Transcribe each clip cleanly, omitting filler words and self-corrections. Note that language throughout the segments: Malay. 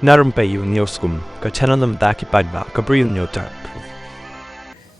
narum payu nioskum ka chananam daki padba ka bril nyotar.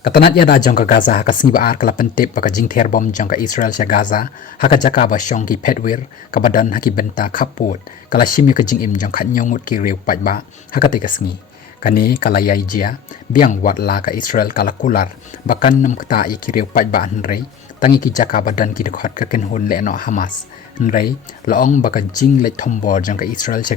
Katanat ya da jong ka Gaza ka singi ba ar kala pentip ka jing ther bom jong ka Israel sya Gaza haka jaka ba shong ki petwir ka badan haki benta kaput kala shimi ka jing im jong khat nyongut ki riu pat ba haka te ka singi kani kala yai jia biang wat la ka Israel kala kular bakan nam kta i ki riu pat ba hanrei tangi ki jaka badan ki dekhot ka ken hun le no Hamas hanrei laong ba ka jing le thombor jong ka Israel sya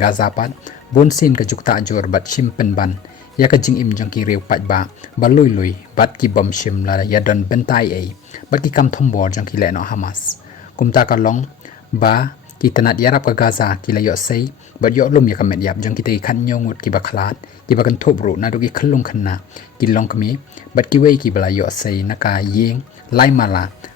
Gaza pat bon sin ka jukta jor bat shim pen ban ya ka jing im jong ki riu pat ba balui lui bat ki bom shim la ya don bentai ai bat ki kam thombor jong ki le no Hamas kumta ka long ba ki tanat yarap ka Gaza ki la yo sei bat yo lum ya ka met yap jong ki te khan nyongut ki ba khlat ki ba kan thop ru na do ki khlung khanna ki long kami bat ki wei ki bala yo sei na ka yeng lai mala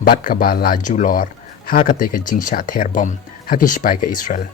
bat ka ba la julor ha ka te ka jing sha ther bom ha ki spai ka Israel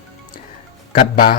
kat ba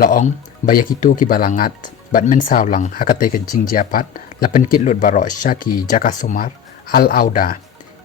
laong ba ya ki tu ki balangat bat men saw lang ha ka te ka jing japat la pen kit lut baro shaki jaka sumar al auda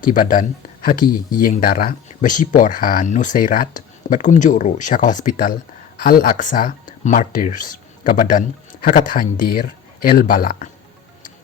ki badan ha ki yeng dara ba shipor ha nusairat bat kum juru shaka hospital al aqsa martyrs ka badan ha ka thain dir el bala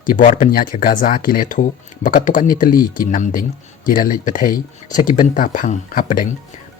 ki bor penyat ke Gaza ki lethu bakat tukan Italy ki namding ki lalai pathai shaki benta phang ha padeng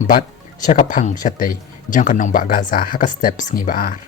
bat shaka phang chate jang kanong ba Gaza ha ka steps ni ba ar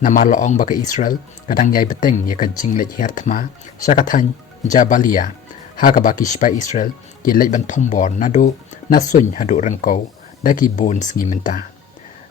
nama loong ba ka Israel kadang yai beteng ya ka jing le herthma shaka than jabalia ha ka ba ki spa Israel ki le ban thombor nado na suny hadu rangko da ki bon sngi menta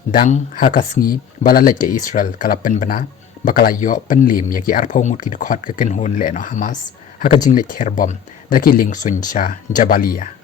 dang ha ka sngi bala le ke Israel kala pen bana bakala yo pen lim ya ki arphongut ki khot ka ken hon le no Hamas ha ka jing le kher bom da ki ling suny sha jabalia